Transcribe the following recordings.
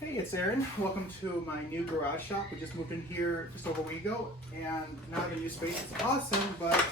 Hey, it's Aaron. Welcome to my new garage shop. We just moved in here just over a week ago, and now I have a new space. It's awesome, but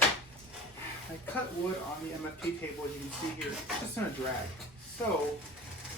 I cut wood on the MFT table, as you can see here. It's just gonna drag. So,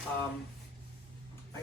I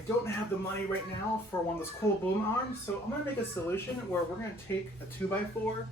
don't have the money right now for one of those cool boom arms, so I'm gonna make a solution where we're gonna take a 2x4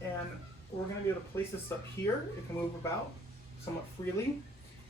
and we're gonna be able to place this up here. It can move about somewhat freely.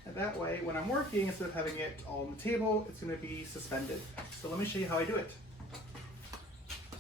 And that way, when I'm working, instead of having it all on the table, it's going to be suspended. So let me show you how I do it.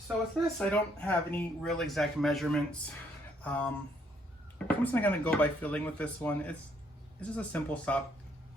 So with this, I don't have any real exact measurements. I'm just going to go by feeling with this one. It's just a simple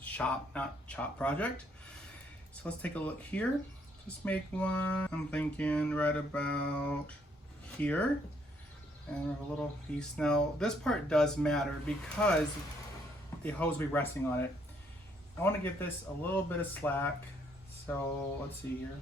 chop project. So let's take a look here. Just make one, I'm thinking right about here. And a little piece. Now, this part does matter because the hose will be resting on it. I want to give this a little bit of slack, so let's see here.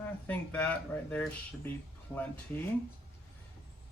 I think that right there should be plenty.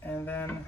And then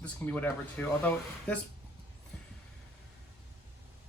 this can be whatever too, although this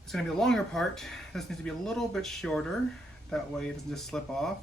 is going to be the longer part. This needs to be a little bit shorter, that way it doesn't just slip off.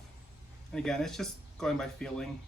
And again, it's just going by feeling.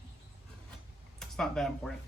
It's not that important.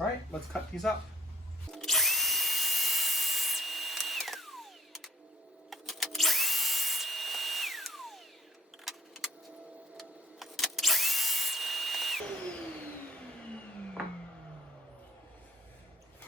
All right, let's cut these up.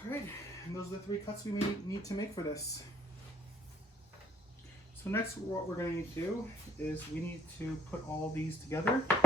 Alright, and those are the 3 cuts we need to make for this. So next what we're going to need to do is we need to put all these together. You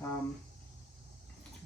can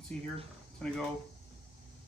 see here, it's going to go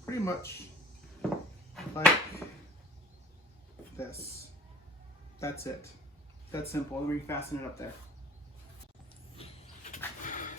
pretty much like this. That's it. That's simple. And we fasten it up there.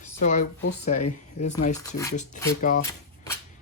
So I will say it is nice to just take off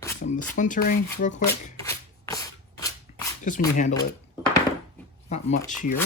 some of the splintering real quick. Just when you handle it. Not much here.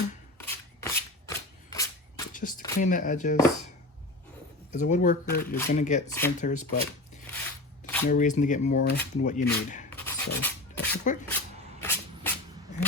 But just to clean the edges. As a woodworker, you're going to get splinters, but there's no reason to get more than what you need. So that's quick.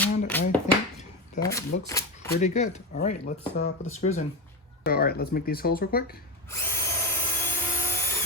And I think that looks pretty good. All right, let's put the screws in. All right, let's make these holes real quick.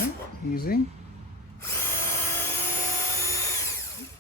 Okay, easy.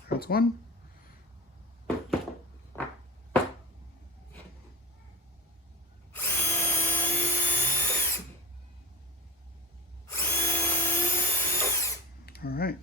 That's one. All right.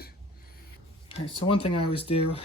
So one thing I always do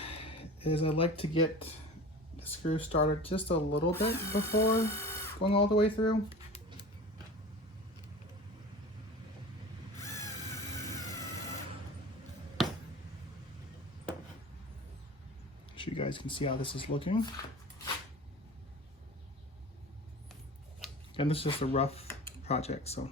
is I like to get the screw started just a little bit before going all the way through. So you guys can see how this is looking. And this is just a rough project, so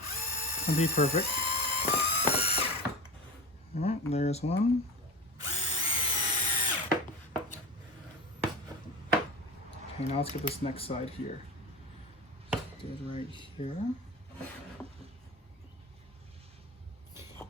it's gonna be perfect. All right, there's one. Okay, now let's get this next side here. Do it right here.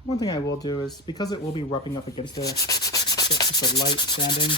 One thing I will do is, because it will be rubbing up against there, get just a light sanding.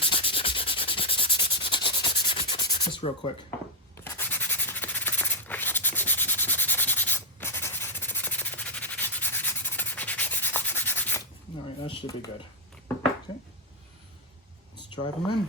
Just real quick. All right, that should be good. Okay, let's drive them in.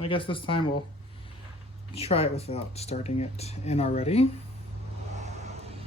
I guess this time we'll try it without starting it in already.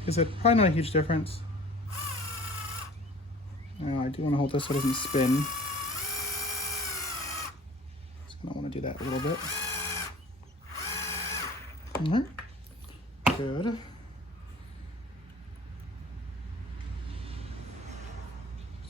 Is it probably not a huge difference? Now I do want to hold this so it doesn't spin. Just gonna want to do that a little bit. All right, good.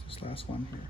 This last one here.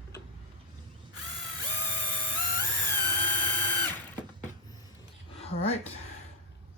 All right,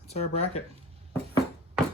that's our bracket. Let's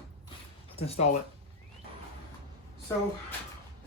install it. So to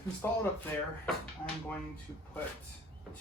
install it up there, I'm going to put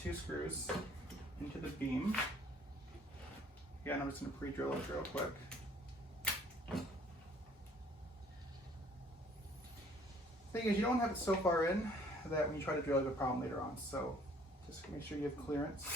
2 screws into the beam. Again, I'm just going to pre-drill it real quick. Thing is, you don't have it so far in that when you try to drill, you have a problem later on. So just make sure you have clearance.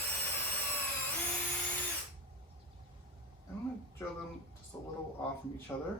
I'm going to drill them just a little off from each other.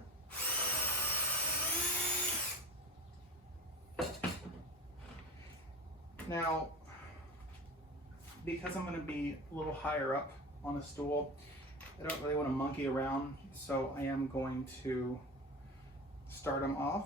Now, because I'm going to be a little higher up on the stool, I don't really want to monkey around, so I am going to start them off.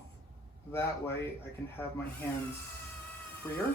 That way I can have my hands freer.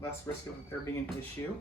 Less risk of there being an issue.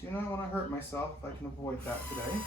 Do not want to hurt myself if I can avoid that today.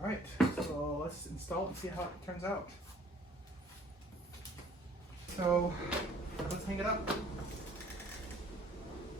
Alright, so let's install it and see how it turns out. So let's hang it up.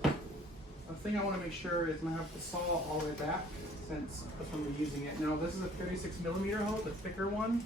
The thing I want to make sure is I'm going to have the saw all the way back since that's when we're using it. Now this is a 36mm hose, the thicker one,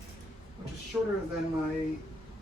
which is shorter than my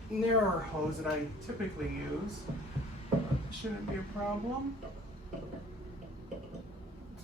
narrower hose that I typically use. Shouldn't be a problem. Let's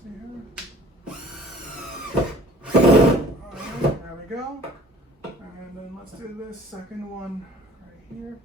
see here. Alright, there we go. And then let's do this second one right here.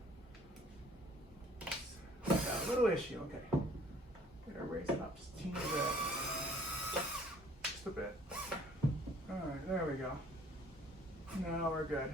Got a little issue, okay. Gotta raise it up just a teeny bit. Just a bit. Alright, there we go. Now we're good.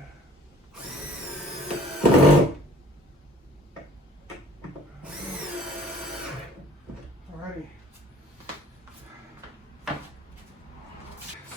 Alrighty.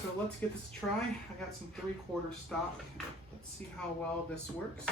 So let's get this a try. I got some 3/4 stock. Let's see how well this works.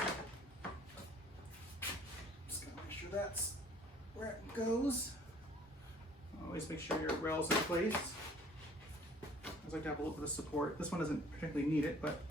Just gotta make sure that's where it goes. Always make sure your rail's in place. I like to have a little bit of support. This one doesn't particularly need it, but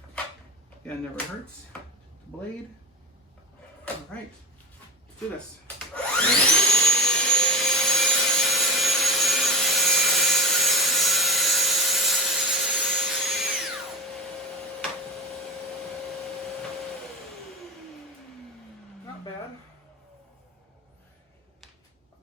yeah, it never hurts. Blade. All right, let's do this. Not bad.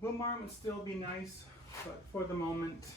Boom arm would still be nice, but for the moment,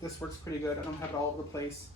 this works pretty good. I don't have it all over the place,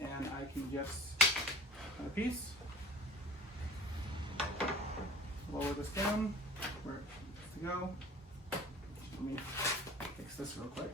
and I can just cut a piece, lower this down where it needs to go. Let me fix this real quick.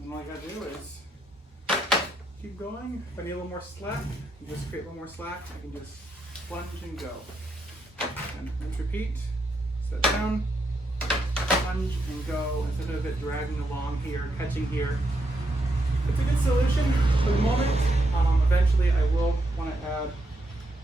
And all I gotta do is keep going. If I need a little more slack, you just create a little more slack. I can just plunge and go. And rinse, repeat. Set down, plunge and go instead of it dragging along here, catching here. It's a good solution for the moment. Eventually I will want to add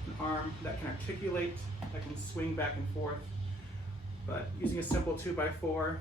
an arm that can articulate, that can swing back and forth. But using a simple 2x4,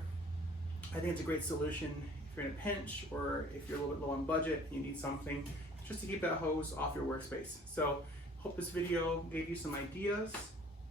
I think it's a great solution if you're in a pinch or if you're a little bit low on budget, you need something just to keep that hose off your workspace. So hope this video gave you some ideas.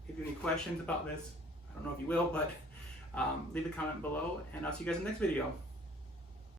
If you have any questions about this, I don't know if you will, but leave a comment below, and I'll see you guys in the next video.